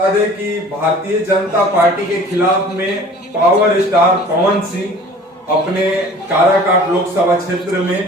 बता दें कि भारतीय जनता पार्टी के खिलाफ में पावर स्टार पवन सिंह अपने काराकाट लोकसभा क्षेत्र में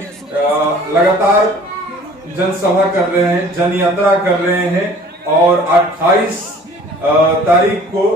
लगातार जनसभा कर रहे हैं, जन यात्रा कर रहे हैं और 28 तारीख को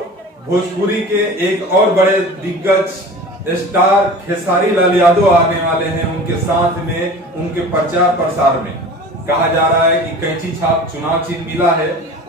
भोजपुरी के एक और बड़े दिग्गज स्टार खेसारी लाल यादव आने वाले हैं उनके साथ में। उनके प्रचार प्रसार में कहा जा रहा है कि कैंची छाप चुनाव चिन्ह मिला है,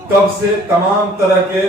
तब से तमाम तरह के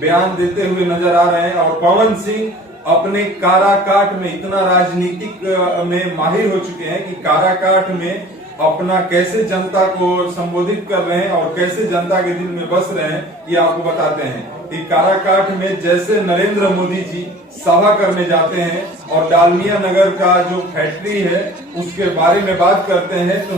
बयान देते हुए नजर आ रहे हैं। और पवन सिंह अपने काराकाट में इतना राजनीतिक में माहिर हो चुके हैं कि काराकाट में अपना कैसे जनता को संबोधित कर रहे हैं और कैसे जनता के दिल में बस रहे हैं, ये आपको बताते हैं कि काराकाट में जैसे नरेंद्र मोदी जी सभा करने जाते हैं और डालमिया नगर का जो फैक्ट्री है उसके बारे में बात करते हैं, तो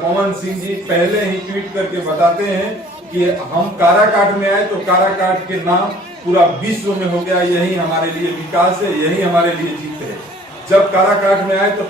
पवन सिंह जी पहले ही ट्वीट करके बताते हैं कि हम काराकाट में आए तो काराकाट के नाम पूरा विश्व में हो गया, यही हमारे लिए विकास है, यही हमारे लिए जीत है। जब काराकाट में आए तो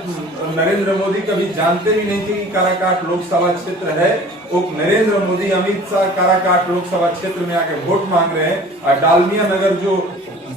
नरेंद्र मोदी कभी जानते भी नहीं थे कि काराकाट लोकसभा क्षेत्र है। वो नरेंद्र मोदी अमित शाह काराकाट लोकसभा क्षेत्र में आके वोट मांग रहे हैं और डालमिया नगर जो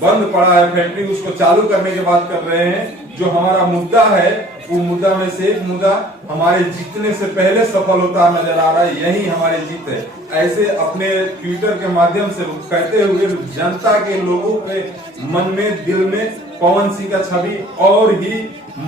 बंद पड़ा है फैक्ट्री उसको चालू करने की बात कर रहे हैं। जो हमारा मुद्दा है वो मुद्दा में से एक मुद्दा हमारे जीतने से पहले सफल होता नजर आ रहा है, यही हमारी जीत है। ऐसे अपने ट्विटर के माध्यम से कहते हुए जनता के लोगों के मन में दिल में पवन सिंह का छवि और ही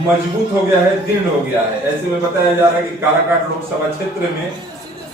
मजबूत हो गया है, दृढ़ हो गया है। ऐसे में बताया जा रहा है कि काराकाट लोकसभा क्षेत्र में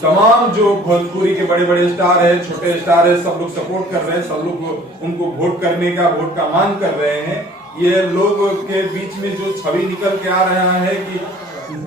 तमाम जो भोजपुरी के बड़े बड़े स्टार है, छोटे स्टार है, सब लोग सपोर्ट कर रहे हैं, सब लोग उनको वोट करने का वोट का मांग कर रहे हैं। ये लोग के बीच में जो छवि निकल के आ रहा है कि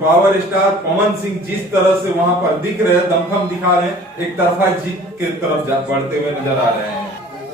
पावर स्टार पवन सिंह जिस तरह से वहां पर दिख रहे हैं, दमखम दिखा रहे हैं, एक तरफा जीत के तरफ बढ़ते हुए नजर आ रहे हैं।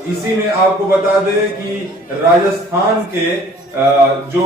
इसी में आपको बता दें कि राजस्थान के जो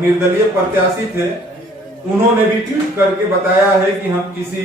निर्दलीय प्रत्याशी थे उन्होंने भी ट्वीट करके बताया है कि हम किसी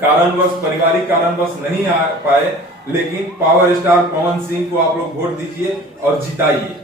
कारणवश पारिवारिक कारणवश नहीं आ पाए, लेकिन पावर स्टार पवन सिंह को आप लोग वोट दीजिए और जिताइए।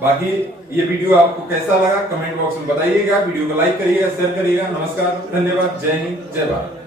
बाकी ये वीडियो आपको कैसा लगा कमेंट बॉक्स में बताइएगा। वीडियो को लाइक करिएगा, शेयर करिएगा। नमस्कार, धन्यवाद, जय हिंद, जय भारत।